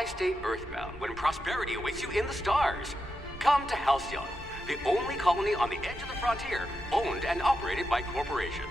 Why stay earthbound when prosperity awaits you in the stars? Come to Halcyon, the only colony on the edge of the frontier, owned and operated by corporations.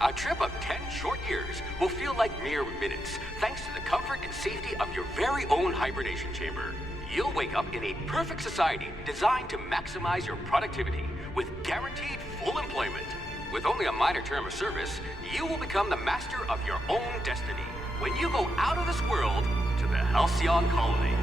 A trip of 10 short years will feel like mere minutes, thanks to the comfort and safety of your very own hibernation chamber. You'll wake up in a perfect society designed to maximize your productivity with guaranteed full employment. With only a minor term of service, you will become the master of your own destiny when you go out of this world to the Halcyon colony.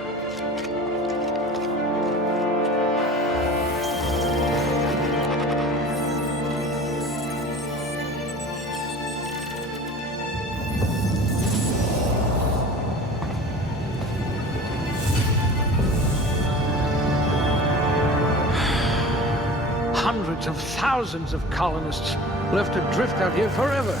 Hundreds of thousands of colonists left adrift out here forever,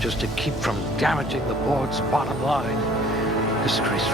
just to keep from damaging the board's bottom line. Disgraceful.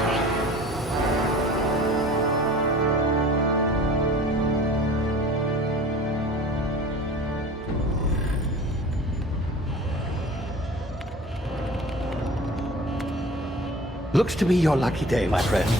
Looks to be your lucky day, my friend.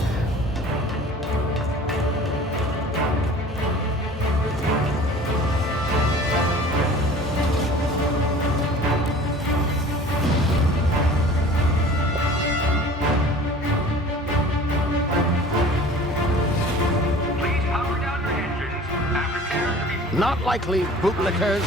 Not likely, bootlickers.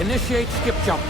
Initiate skip jump.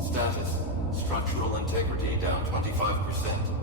Status. Structural integrity down 25%.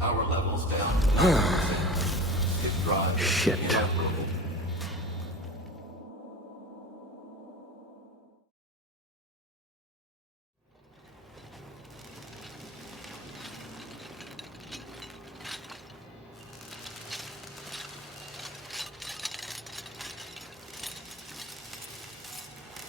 Power levels down to 90%. Hit drive. Shit. Inoperable.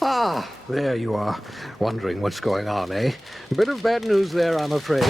Ah, there you are. Wondering what's going on, eh? A bit of bad news there, I'm afraid.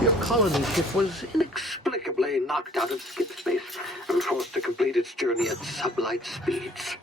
Your colony ship was inexplicably knocked out of skip space and forced to complete its journey at sublight speeds.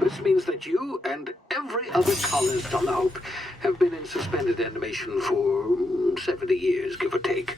This means that you and every other colonist on the Hope have been in suspended animation for 70 years, give or take.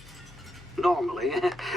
Normally,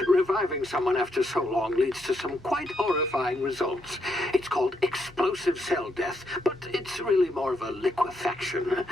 reviving someone after so long leads to some quite horrifying results. It's called explosive cell death, but it's really more of a liquefaction.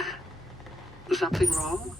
Something wrong?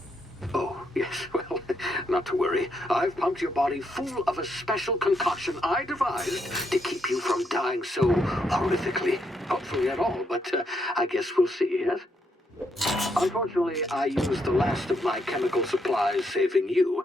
Oh, yes, well, not to worry. I've pumped your body full of a special concoction I devised to keep you from dying so horrifically. Hopefully at all, but I guess we'll see, yes? Unfortunately, I used the last of my chemical supplies saving you.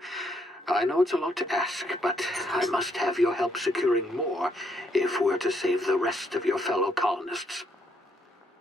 I know it's a lot to ask, but I must have your help securing more if we're to save the rest of your fellow colonists.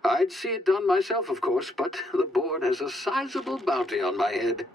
I'd see it done myself, of course, but the board has a sizable bounty on my head.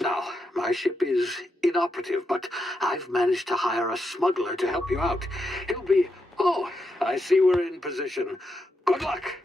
Now, my ship is inoperative, but I've managed to hire a smuggler to help you out. He'll be... Oh, I see we're in position. Good luck!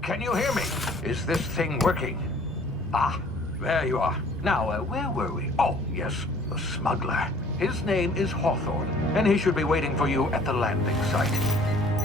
Can you hear me? Is this thing working? Ah, there you are. Now, where were we? Oh, yes, the smuggler. His name is Hawthorne, and he should be waiting for you at the landing site.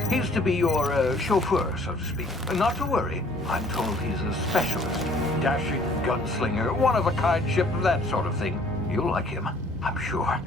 He's to be your chauffeur, so to speak. Not to worry. I'm told he's a specialist. Dashing gunslinger, one-of-a-kind ship, that sort of thing. You'll like him, I'm sure.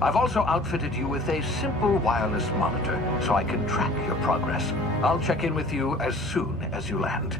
I've also outfitted you with a simple wireless monitor, so I can track your progress. I'll check in with you as soon as you land.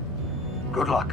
Good luck.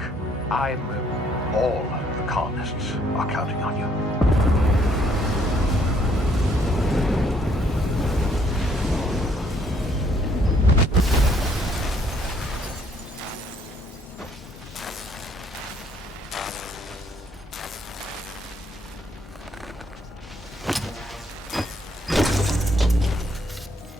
All the colonists are counting on you.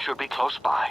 Should be close by.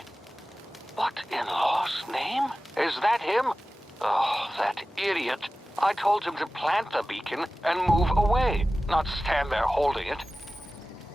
What in law's name? Is that him? Oh, that idiot. I told him to plant the beacon and move away, not stand there holding it.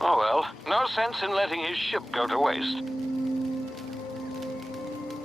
Oh well, no sense in letting his ship go to waste.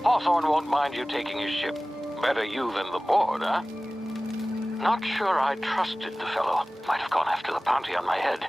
Hawthorne won't mind you taking his ship. Better you than the board, huh? Not sure I trusted the fellow. Might have gone after the bounty on my head.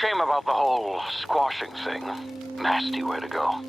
Shame about the whole squashing thing. Nasty way to go.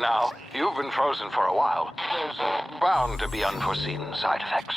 Now, you've been frozen for a while. There's bound to be unforeseen side effects.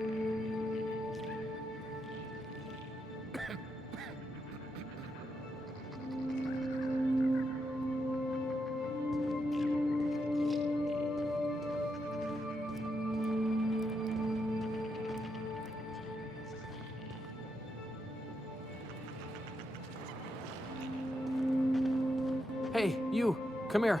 Hey, you, come here.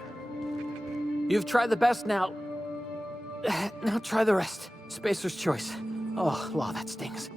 You've tried the best now. Now try the rest. Spacer's choice. Oh, law, that stings.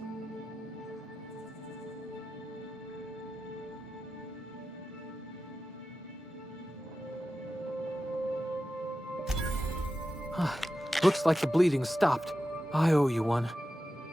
Looks like the bleeding stopped. I owe you one.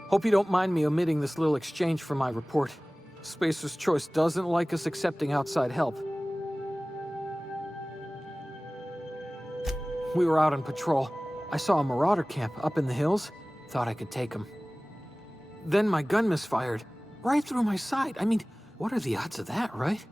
Hope you don't mind me omitting this little exchange from my report. Spacer's Choice doesn't like us accepting outside help. We were out on patrol. I saw a marauder camp up in the hills. Thought I could take him. Then my gun misfired. Right through my side. I mean, what are the odds of that, right?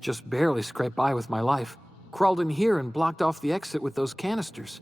Just barely scraped by with my life. Crawled in here and blocked off the exit with those canisters.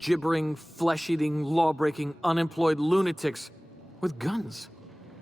Gibbering, flesh-eating, law-breaking, unemployed lunatics with guns.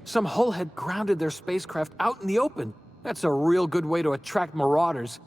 Some hullhead grounded their spacecraft out in the open. That's a real good way to attract marauders.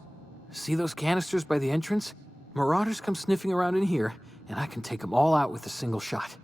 See those canisters by the entrance? Marauders come sniffing around in here, and I can take them all out with a single shot.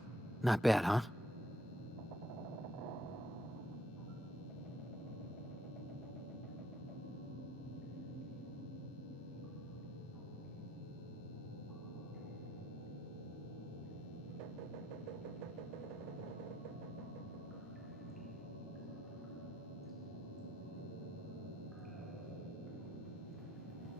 Not bad, huh?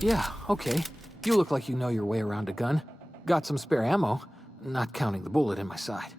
Yeah, okay. You look like you know your way around a gun. Got some spare ammo, not counting the bullet in my side.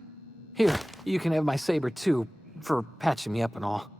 Here, you can have my saber too, for patching me up and all.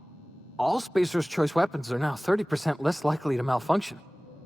All Spacer's Choice weapons are now 30% less likely to malfunction.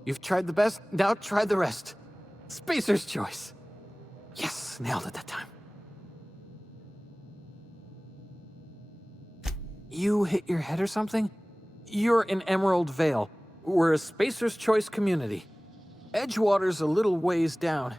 You've tried the best, now try the rest. Spacer's Choice. Yes, nailed it that time. You hit your head or something? You're in Emerald Vale. We're a Spacer's Choice community. Edgewater's a little ways down.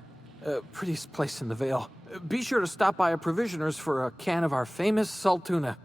Prettiest place in the Vale. Be sure to stop by a provisioner's for a can of our famous salt tuna.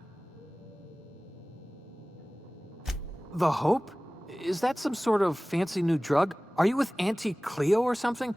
The Hope? Is that some sort of fancy new drug? Are you with Auntie Cleo or something?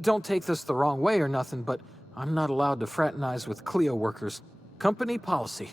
Don't take this the wrong way or nothing, but I'm not allowed to fraternize with Cleo workers. Company policy.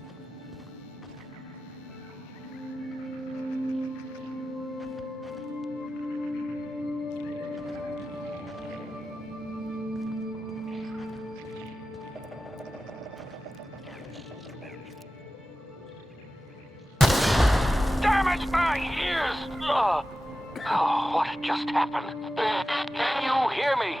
Damn it, my ears! Oh, what just happened? Can you hear me?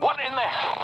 What in the hell?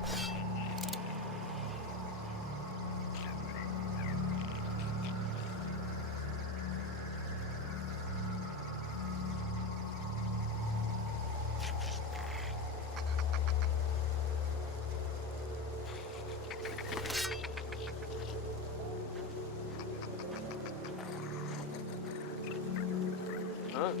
Come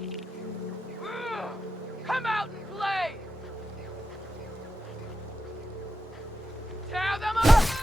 out and play! Tear them apart!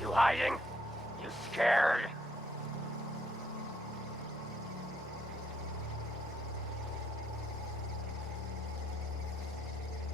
You hiding? You scared?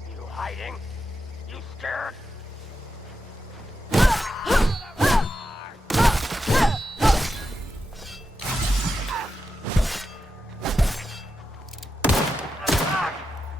You hiding? You scared?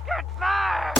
Get back!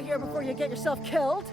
over here before you get yourself killed.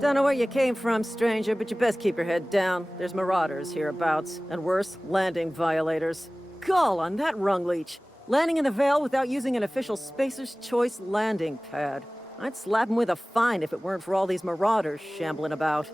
Don't know where you came from, stranger, but you best keep your head down. There's marauders hereabouts, and worse, landing violators. Gall on that rung leech. Landing in the Vale without using an official Spacer's Choice landing pad. I'd slap him with a fine if it weren't for all these marauders shambling about.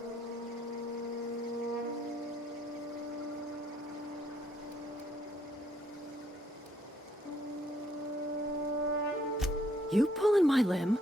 You pulling my limb?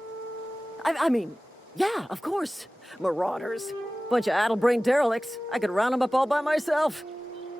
I mean, yeah, of course. Marauders. Bunch of addle-brained derelicts. I could round them up all by myself.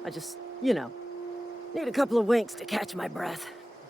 I just, need a couple of winks to catch my breath.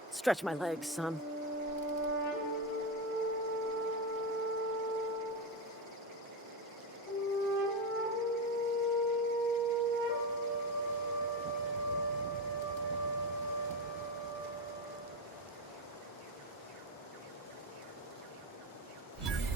Stretch my legs some.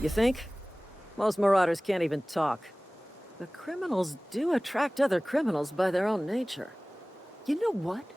You think? Most marauders can't even talk. But criminals do attract other criminals by their own nature. You know what?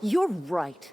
You're right.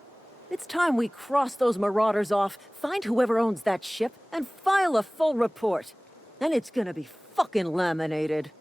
It's time we cross those marauders off, find whoever owns that ship, and file a full report. Then it's gonna be fucking laminated.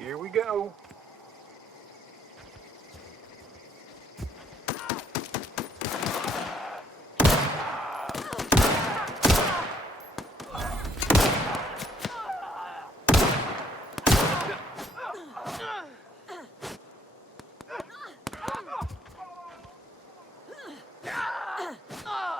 Here we go.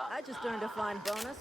I just earned a fine bonus.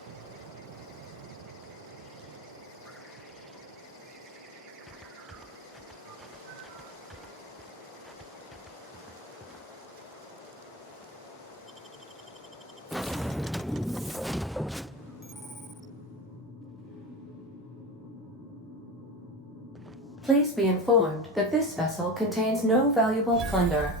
Please be informed that this vessel contains no valuable plunder.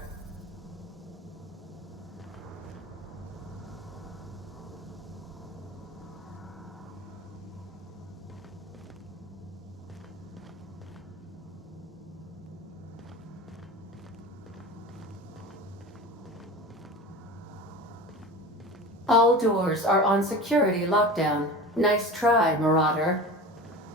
All doors are on security lockdown. Nice try, Marauder.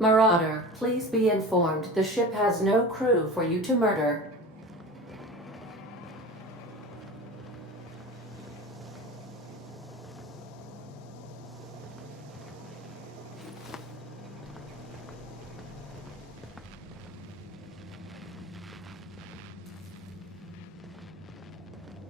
Marauder, please be informed the ship has no crew for you to murder.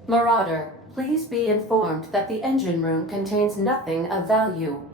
Marauder, please be informed that the engine room contains nothing of value.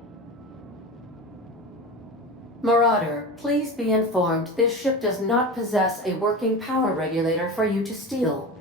Marauder, please be informed this ship does not possess a working power regulator for you to steal.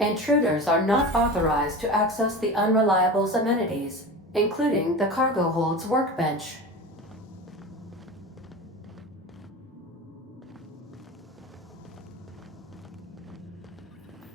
Intruders are not authorized to access the Unreliable's amenities, including the cargo hold's workbench.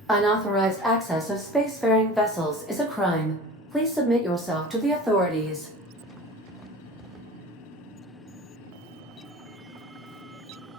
Unauthorized access of spacefaring vessels is a crime. Please submit yourself to the authorities.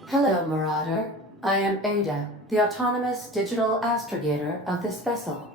Hello, Marauder. I am Ada, the autonomous digital astrogator of this vessel.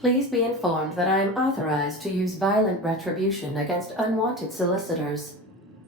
Please be informed that I am authorized to use violent retribution against unwanted solicitors.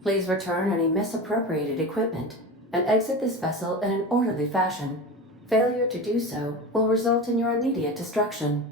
Please return any misappropriated equipment and exit this vessel in an orderly fashion. Failure to do so will result in your immediate destruction.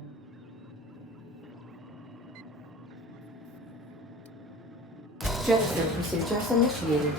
Gesture procedures initiated.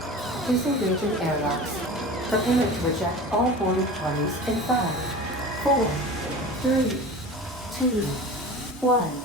Disengaging airlocks. Preparing to reject all boarding parties in 5, 4, 3, 2, 1.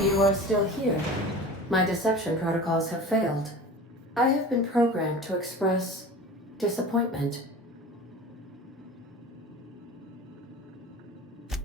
You are still here. My deception protocols have failed. I have been programmed to express disappointment.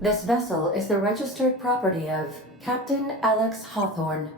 This vessel is the registered property of Captain Alex Hawthorne.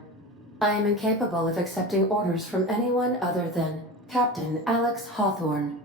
I am incapable of accepting orders from anyone other than Captain Alex Hawthorne.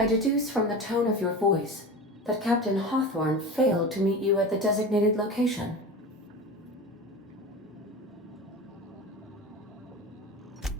I deduce from the tone of your voice that Captain Hawthorne failed to meet you at the designated location.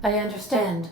I understand.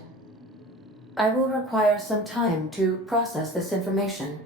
I will require some time to process this information.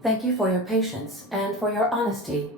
Thank you for your patience and for your honesty.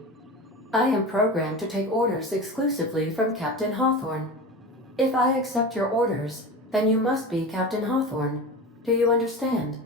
I am programmed to take orders exclusively from Captain Hawthorne. If I accept your orders, then you must be Captain Hawthorne. Do you understand?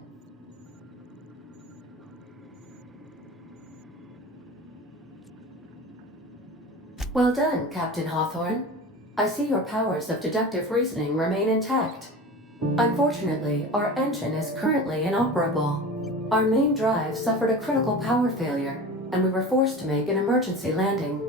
Well done, Captain Hawthorne. I see your powers of deductive reasoning remain intact. Unfortunately, our engine is currently inoperable. Our main drive suffered a critical power failure, and we were forced to make an emergency landing.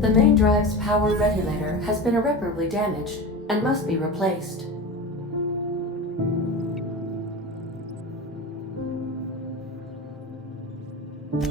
The main drive's power regulator has been irreparably damaged and must be replaced.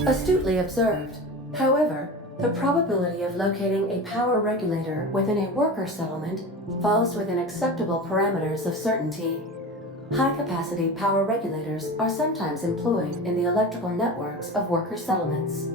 Astutely observed. However, the probability of locating a power regulator within a worker settlement falls within acceptable parameters of certainty. High-capacity power regulators are sometimes employed in the electrical networks of worker settlements.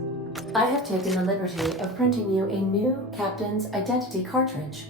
I have taken the liberty of printing you a new Captain's Identity cartridge.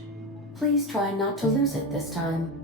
Please try not to lose it this time.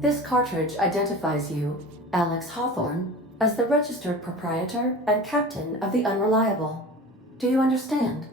This cartridge identifies you, Alex Hawthorne, as the registered proprietor and captain of the Unreliable. Do you understand?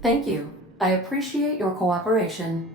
Thank you. I appreciate your cooperation.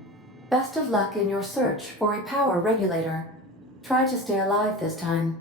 Best of luck in your search for a power regulator. Try to stay alive this time.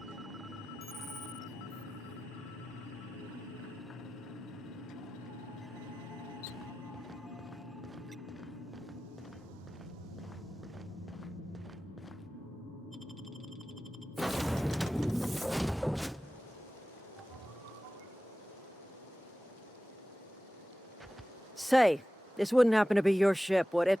Say, this wouldn't happen to be your ship, would it?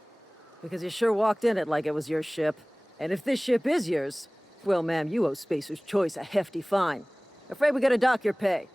Because you sure walked in it like it was your ship. And if this ship is yours, well, ma'am, you owe Spacer's Choice a hefty fine. Afraid we gotta dock your pay.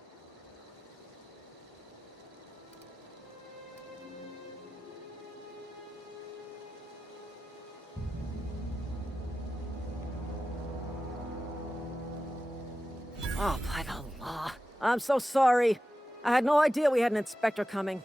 Oh, by the law. I'm so sorry. I had no idea we had an inspector coming.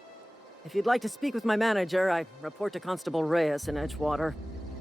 If you'd like to speak with my manager, I report to Constable Reyes in Edgewater.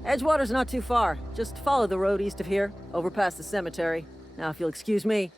Edgewater's not too far. Just follow the road east of here, over past the cemetery. Now, if you'll excuse me,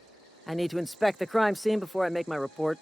I need to inspect the crime scene before I make my report.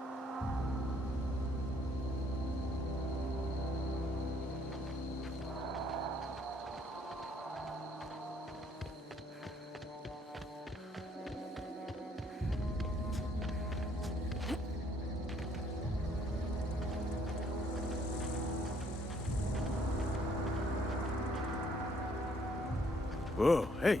Whoa, hey,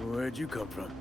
where'd you come from?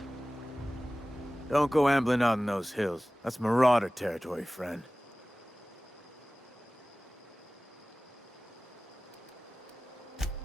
Don't go ambling out in those hills. That's Marauder territory, friend.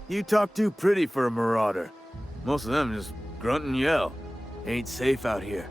You talk too pretty for a marauder. Most of them just grunt and yell. Ain't safe out here.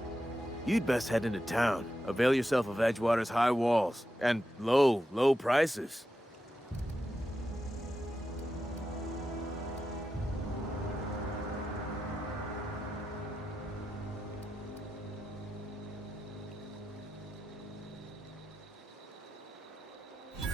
You'd best head into town. Avail yourself of Edgewater's high walls. And low prices.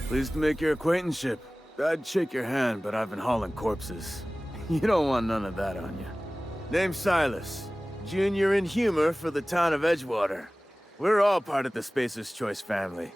Pleased to make your acquaintanceship. I'd shake your hand, but I've been hauling corpses. You don't want none of that on you. Name's Silas. Junior in humor for the town of Edgewater. We're all part of the Spacer's Choice family.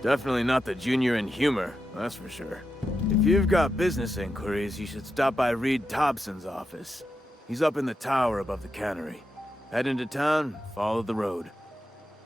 Definitely not the junior in humor, that's for sure. If you've got business inquiries, you should stop by Reed Thompson's office. He's up in the tower above the cannery. Head into town, follow the road.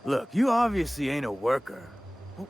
Look, you obviously ain't a worker.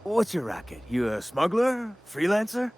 What's your racket? You a smuggler? Freelancer?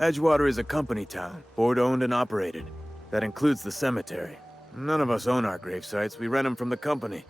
Edgewater is a company town, board-owned and operated. That includes the cemetery. None of us own our grave sites, we rent them from the company.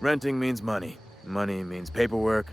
Renting means money. Money means paperwork.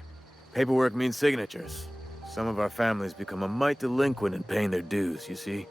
Paperwork means signatures. Some of our families become a mite delinquent in paying their dues, you see?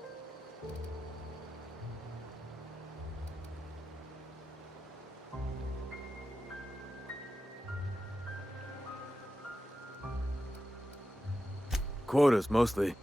Quotas, mostly.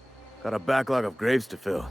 Got a backlog of graves to fill.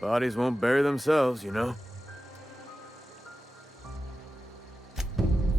Bodies won't bury themselves, you know?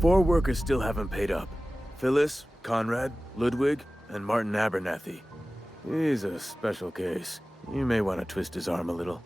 4 workers still haven't paid up. Phyllis, Conrad, Ludwig, and Martin Abernathy. He's a special case. You may want to twist his arm a little.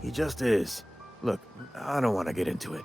He just is. Look, I don't want to get into it.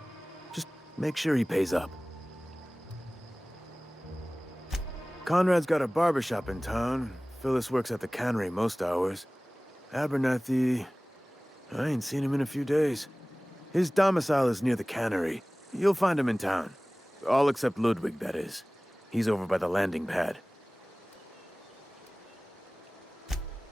Just make sure he pays up. Conrad's got a barbershop in town. Phyllis works at the cannery most hours. Abernathy... I ain't seen him in a few days. His domicile is near the cannery. You'll find him in town. All except Ludwig, that is. He's over by the landing pad.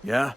Yeah?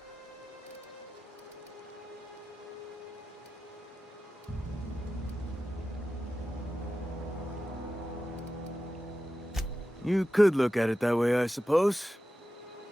You could look at it that way, I suppose.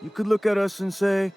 You could look at us and say,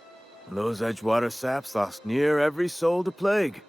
those Edgewater saps lost near every soul to plague.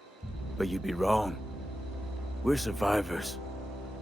But you'd be wrong. We're survivors.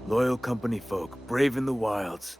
Loyal company folk, brave in the wilds.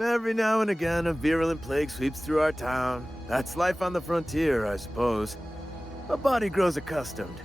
Every now and again, a virulent plague sweeps through our town. That's life on the frontier, I suppose. A body grows accustomed.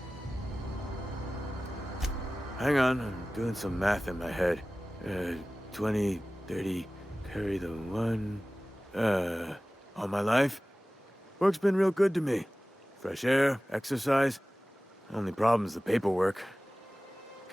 Hang on, I'm doing some math in my head. 20, 30, carry the 1... all my life? Work's been real good to me. Fresh air, exercise. Only problem's the paperwork.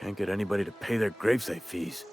Can't get anybody to pay their gravesite fees.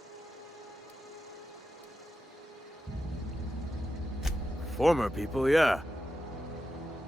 Former people, yeah.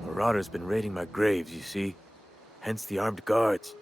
Marauders been raiding my graves, you see. Hence the armed guards.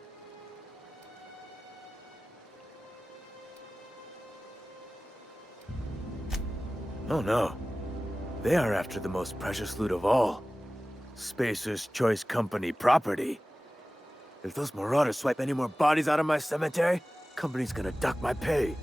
Oh no. They are after the most precious loot of all. Spacer's Choice Company property. If those marauders swipe any more bodies out of my cemetery, company's gonna duck my pay.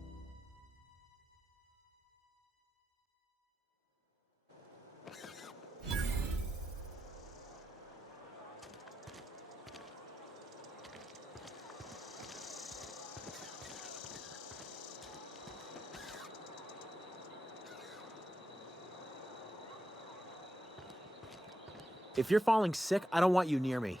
If you're falling sick, I don't want you near me.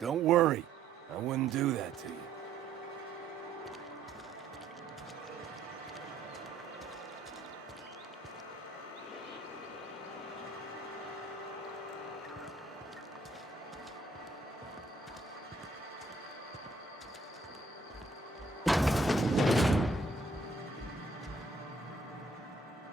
Don't worry. I wouldn't do that to you.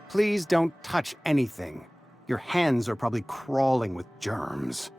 Please don't touch anything. Your hands are probably crawling with germs.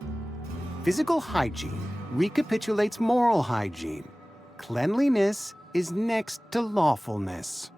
Physical hygiene recapitulates moral hygiene. Cleanliness is next to lawfulness.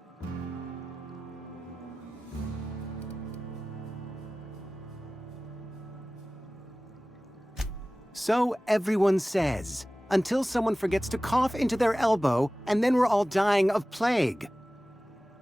So everyone says, until someone forgets to cough into their elbow, and then we're all dying of plague.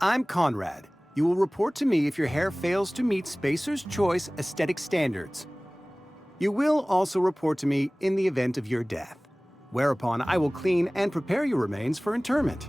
I'm Conrad. You will report to me if your hair fails to meet Spacer's Choice aesthetic standards. You will also report to me in the event of your death, whereupon I will clean and prepare your remains for interment.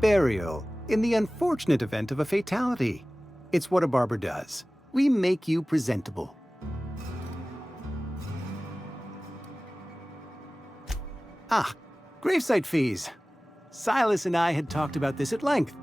Burial, in the unfortunate event of a fatality. It's what a barber does. We make you presentable. Ah, gravesite fees. Silas and I had talked about this at length.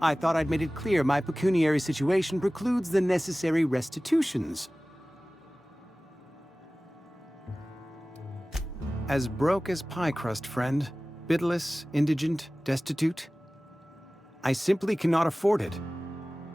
I thought I'd made it clear my pecuniary situation precludes the necessary restitutions. As broke as pie crust, friend. Bidless, indigent, destitute. I simply cannot afford it.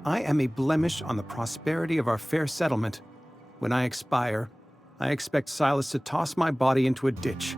I am a blemish on the prosperity of our fair settlement. When I expire, I expect Silas to toss my body into a ditch.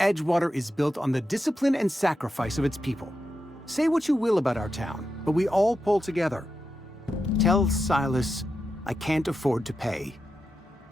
Edgewater is built on the discipline and sacrifice of its people. Say what you will about our town, but we all pull together. Tell Silas I can't afford to pay,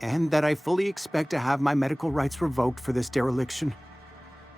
and that I fully expect to have my medical rights revoked for this dereliction.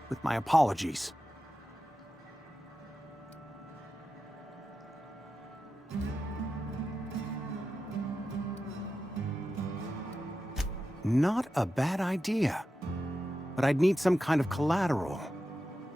With my apologies. Not a bad idea. But I'd need some kind of collateral.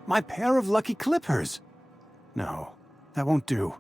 My pair of lucky clippers! No, that won't do.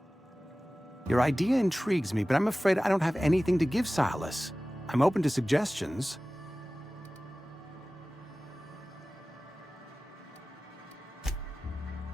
Your idea intrigues me, but I'm afraid I don't have anything to give Silas. I'm open to suggestions.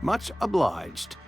Much obliged.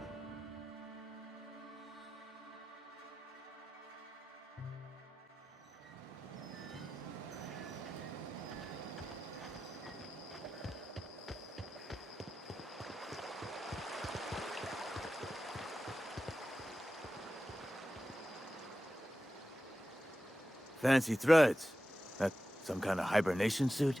Fancy threads. That some kind of hibernation suit?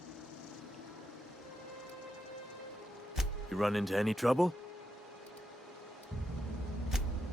You run into any trouble?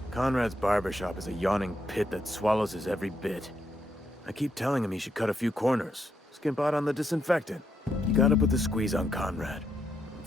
Conrad's barbershop is a yawning pit that swallows his every bit. I keep telling him he should cut a few corners, skimp out on the disinfectant. You gotta put the squeeze on Conrad.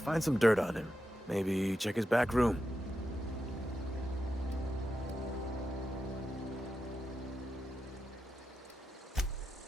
Find some dirt on him. Maybe check his back room.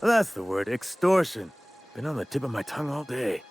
That's the word, extortion. Been on the tip of my tongue all day.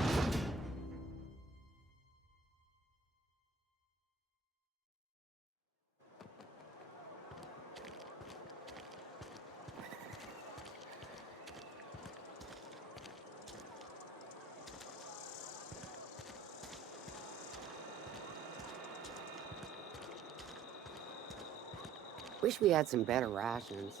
Wish we had some better rations.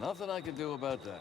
Nothing I can do about that.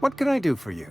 What can I do for you?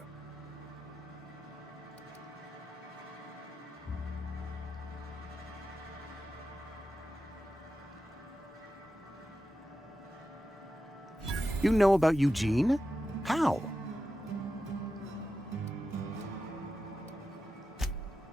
You know about Eugene? How?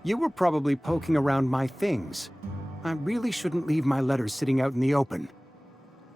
You were probably poking around my things. I really shouldn't leave my letters sitting out in the open.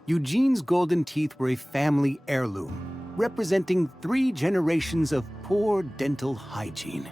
Eugene's golden teeth were a family heirloom, representing 3 generations of poor dental hygiene.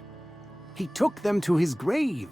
He took them to his grave.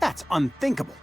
That's unthinkable.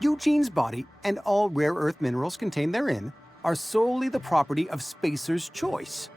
Eugene's body and all rare earth minerals contained therein are solely the property of Spacer's choice.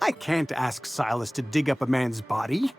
I can't ask Silas to dig up a man's body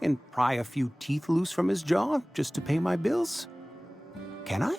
and pry a few teeth loose from his jaw just to pay my bills. Can I?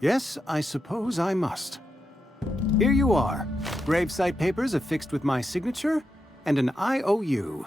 Yes, I suppose I must. Here you are. Gravesite papers affixed with my signature and an IOU.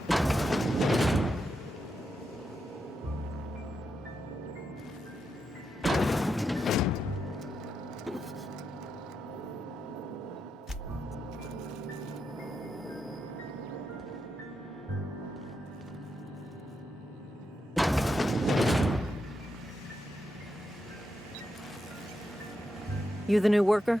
You the new worker?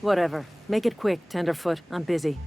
Whatever. Make it quick, Tenderfoot. I'm busy.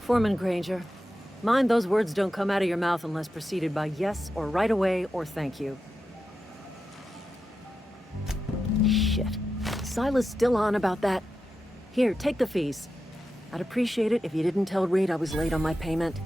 Foreman Granger. Mind those words don't come out of your mouth unless preceded by yes or right away or thank you. Shit. Silas still on about that. Here, take the fees. I'd appreciate it if you didn't tell Reed I was late on my payment.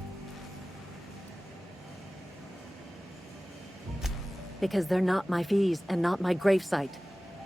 Because they're not my fees and not my gravesite.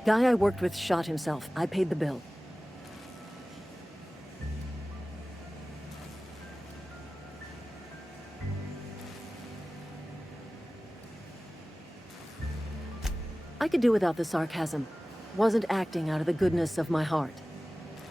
Guy I worked with shot himself. I paid the bill. I could do without the sarcasm. Wasn't acting out of the goodness of my heart.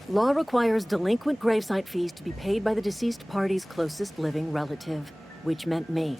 Law requires delinquent gravesite fees to be paid by the deceased party's closest living relative, which meant me.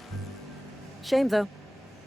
Shame, though.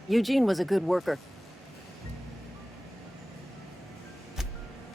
Eugene was a good worker.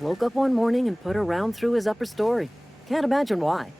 Woke up one morning and put a round through his upper story. Can't imagine why.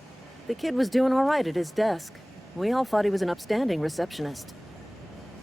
The kid was doing all right at his desk. We all thought he was an upstanding receptionist.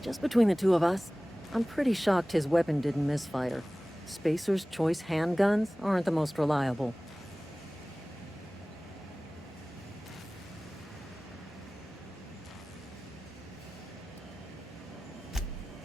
Just between the two of us, I'm pretty shocked his weapon didn't misfire. Spacer's Choice handguns aren't the most reliable.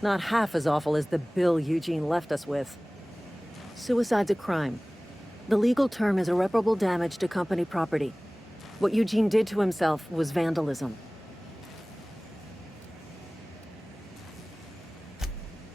Not half as awful as the bill Eugene left us with. Suicide's a crime. The legal term is irreparable damage to company property. What Eugene did to himself was vandalism.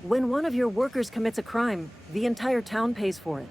When one of your workers commits a crime, the entire town pays for it.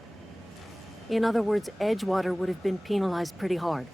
In other words, Edgewater would have been penalized pretty hard.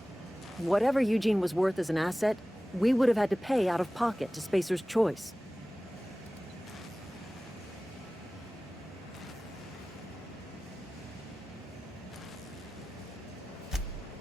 Whatever Eugene was worth as an asset, we would have had to pay out of pocket to Spacer's Choice.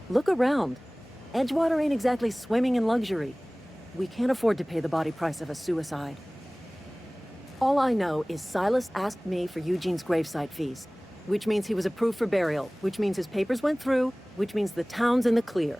Look around. Edgewater ain't exactly swimming in luxury. We can't afford to pay the body price of a suicide. All I know is Silas asked me for Eugene's gravesite fees, which means he was approved for burial, which means his papers went through, which means the town's in the clear.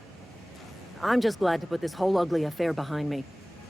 I'm just glad to put this whole ugly affair behind me.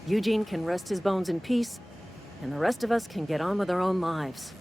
Eugene can rest his bones in peace, and the rest of us can get on with our own lives.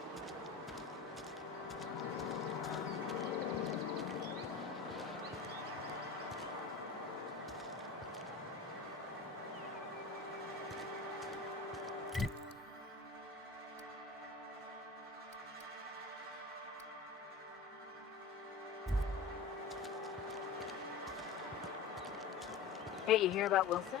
Hey, you hear about Wilson?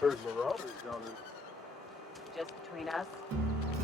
Heard Marauders down there. Just between us,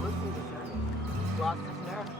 Wilson deserted. Lost his nerve.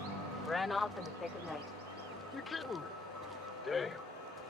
Ran off in the thick of night. You're kidding me. Damn.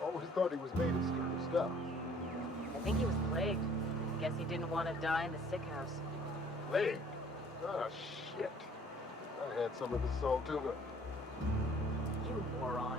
Always thought he was made of scary stuff. I think he was plagued. Guess he didn't want to die in the sick house. Plague? Oh, shit. I had some of the salt tuna. You moron.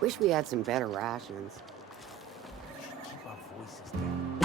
Wish we had some better rations. Keep our voices down.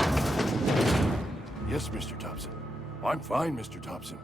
Yes, Mr. Thompson. I'm fine, Mr. Thompson.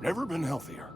Never been healthier.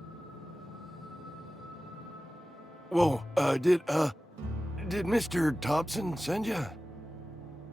Whoa, did Mr. Thompson send you?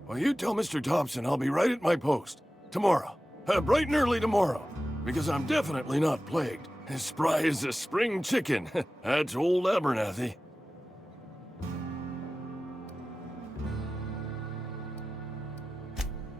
Well, you tell Mr. Thompson I'll be right at my post. Tomorrow. Bright and early tomorrow. Because I'm definitely not plagued. As spry as a spring chicken. That's old Abernathy.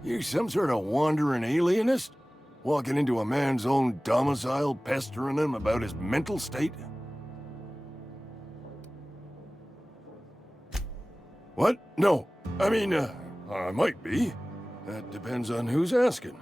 You some sort of wandering alienist? Walking into a man's own domicile, pestering him about his mental state? What? No. I mean, I might be. That depends on who's asking.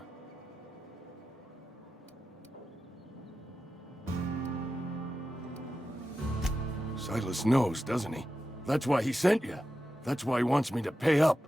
Silas knows, doesn't he? That's why he sent you. That's why he wants me to pay up.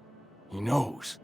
He knows.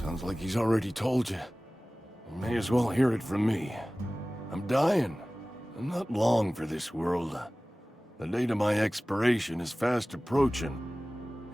Sounds like he's already told you. You may as well hear it from me. I'm dying. I'm not long for this world. The date of my expiration is fast approaching,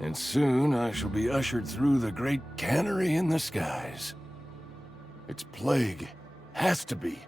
and soon I shall be ushered through the great cannery in the skies. It's plague. Has to be.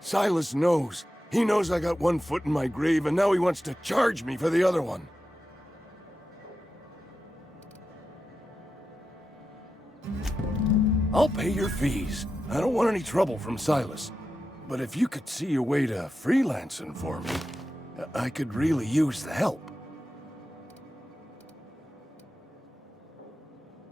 Silas knows. He knows I got one foot in my grave, and now he wants to charge me for the other one. I'll pay your fees. I don't want any trouble from Silas. But if you could see a way to freelancing for me, I could really use the help.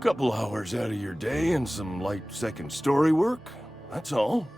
Couple hours out of your day and some light second story work, that's all.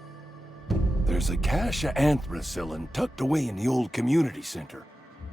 There's a cache of anthracillin tucked away in the old community center.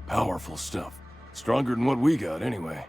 Powerful stuff. Stronger than what we got, anyway.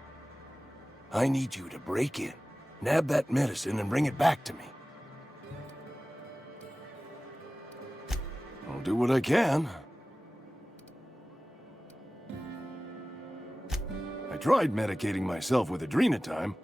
I need you to break in, nab that medicine, and bring it back to me. I'll do what I can. I tried medicating myself with adrenatime.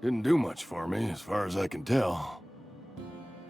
Didn't do much for me, as far as I can tell.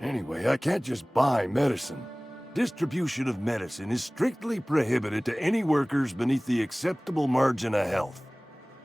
Anyway, I can't just buy medicine. Distribution of medicine is strictly prohibited to any workers beneath the acceptable margin of health.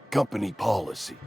Company policy.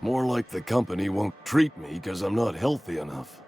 More like the company won't treat me because I'm not healthy enough.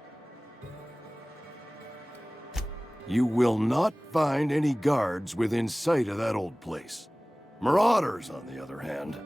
You will not find any guards within sight of that old place. Marauders, on the other hand.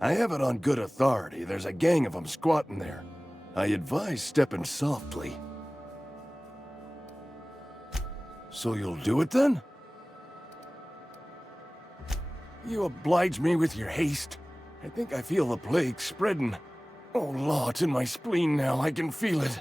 I have it on good authority. There's a gang of them squatting there. I advise stepping softly. So you'll do it then? You oblige me with your haste. I think I feel the plague spreading. Oh, Law, it's in my spleen now. I can feel it.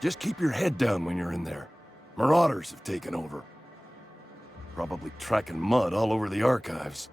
Just keep your head down when you're in there. Marauders have taken over. Probably tracking mud all over the archives.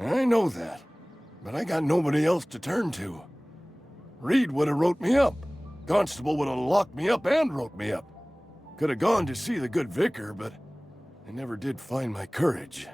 I know that, but I got nobody else to turn to. Reed would have wrote me up. Constable would have locked me up and wrote me up. Could have gone to see the good vicar, but I never did find my courage.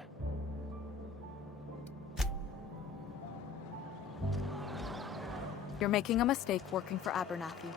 You're making a mistake working for Abernathy.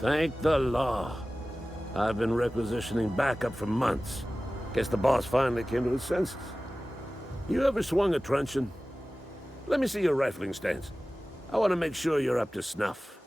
Thank the law. I've been requisitioning backup for months. Guess the boss finally came to his senses. You ever swung a truncheon? Let me see your rifling stance. I want to make sure you're up to snuff.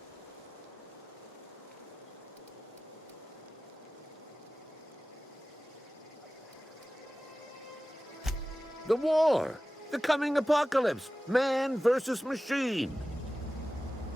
The war! The coming apocalypse! Man versus machine!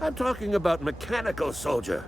I'm talking about mechanical soldier.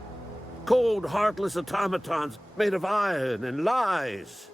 Cold, heartless automatons made of iron and lies.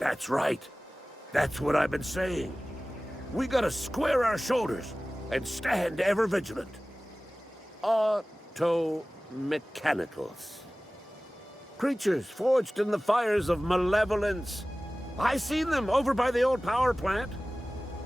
That's right. That's what I've been saying. We gotta square our shoulders and stand ever vigilant. Auto-mechanicals. Creatures forged in the fires of malevolence. I seen them over by the old power plant.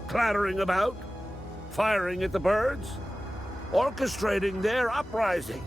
Clattering about, firing at the birds, orchestrating their uprising.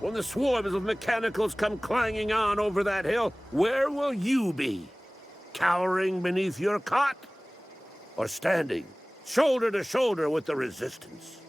When the swarms of mechanicals come clanging on over that hill, where will you be? Cowering beneath your cot? Or standing, shoulder to shoulder with the resistance?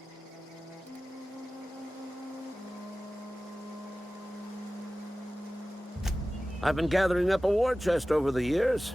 I've been gathering up a war chest over the years.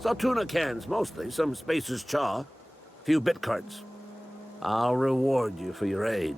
Saw tuna cans, mostly, some Spacer's chaw, a few bit cards. I'll reward you for your aid.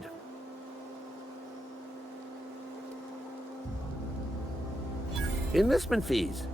Enlistment fees?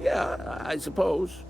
Yeah, I suppose.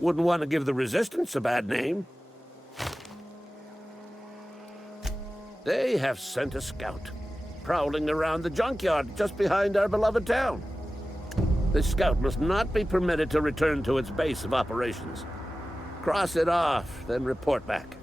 Wouldn't want to give the Resistance a bad name. They have sent a scout, prowling around the junkyard just behind our beloved town. This scout must not be permitted to return to its base of operations. Cross it off, then report back.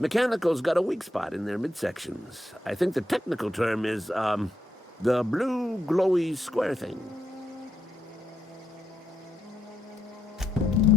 Mechanicals got a weak spot in their midsections. I think the technical term is, the blue glowy square thing.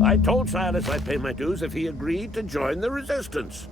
I told Silas I'd pay my dues if he agreed to join the Resistance.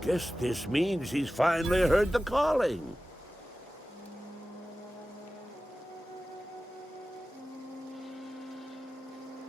Guess this means he's finally heard the calling.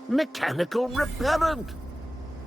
Mechanical repellent!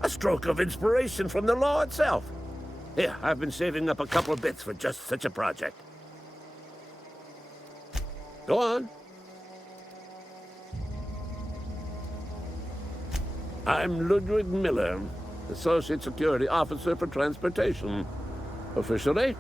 A stroke of inspiration from the law itself. Here, I've been saving up a couple of bits for just such a project. Go on. I'm Ludwig Miller, Associate Security Officer for Transportation. Officially?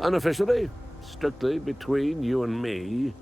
Unofficially? Strictly between you and me.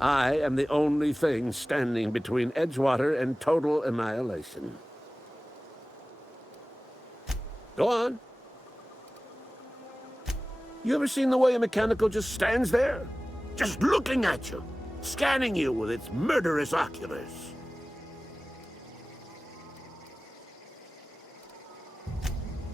I am the only thing standing between Edgewater and total annihilation. Go on. You ever seen the way a mechanical just stands there? Just looking at you, scanning you with its murderous oculars.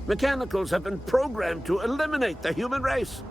Mechanicals have been programmed to eliminate the human race.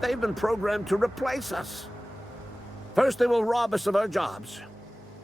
They've been programmed to replace us. First, they will rob us of our jobs.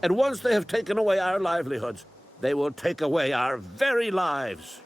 And once they have taken away our livelihoods, they will take away our very lives.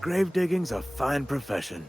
Grave digging's a fine profession.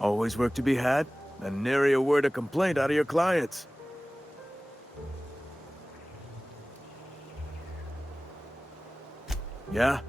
Always work to be had, and nary a word of complaint out of your clients. Yeah?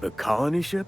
The colony ship?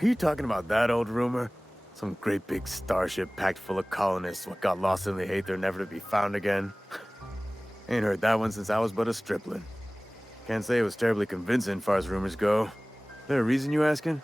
Are you talking about that old rumor? Some great big starship packed full of colonists what got lost in the aether never to be found again? Ain't heard that one since I was but a stripling. Can't say it was terribly convincing far as rumors go. There a reason you asking?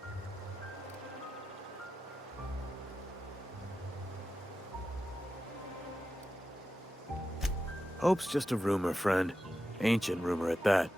Hope's just a rumor, friend. Ancient rumor at that.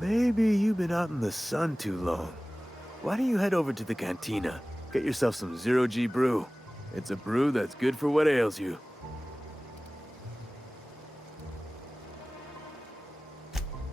Maybe you've been out in the sun too long. Why don't you head over to the cantina? Get yourself some zero-G brew. It's a brew that's good for what ails you.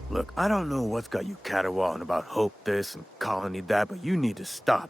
Look, I don't know what's got you caterwauling about hope this and colony that, but you need to stop,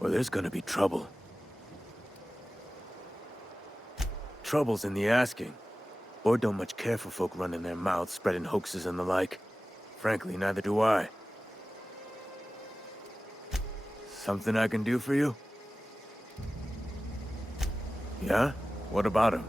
or there's gonna be trouble. Trouble's in the asking. Or don't much care for folk running their mouths, spreading hoaxes and the like. Frankly, neither do I. Something I can do for you? Yeah? What about him?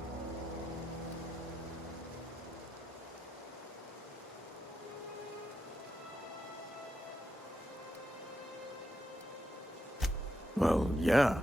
Well, yeah.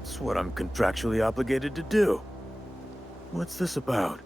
It's what I'm contractually obligated to do. What's this about?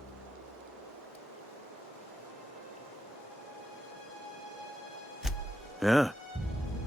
Yeah.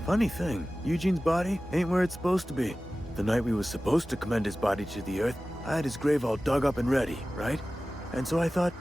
Funny thing, Eugene's body ain't where it's supposed to be. The night we was supposed to commend his body to the earth, I had his grave all dug up and ready, right? And so I thought,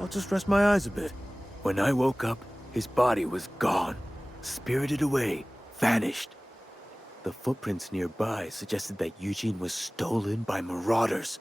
I'll just rest my eyes a bit. When I woke up, his body was gone. Spirited away. Vanished. The footprints nearby suggested that Eugene was stolen by marauders.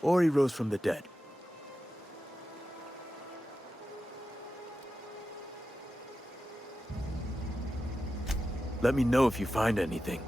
Or he rose from the dead. Let me know if you find anything.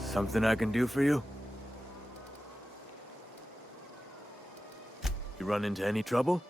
Something I can do for you? You run into any trouble?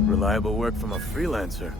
Reliable work from a freelancer.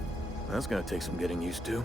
That's gonna take some getting used to.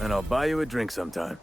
And I'll buy you a drink sometime.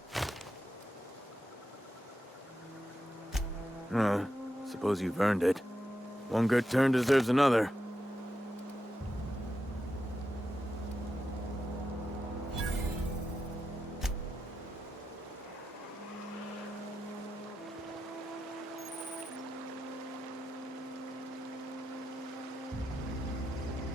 Suppose you've earned it. One good turn deserves another.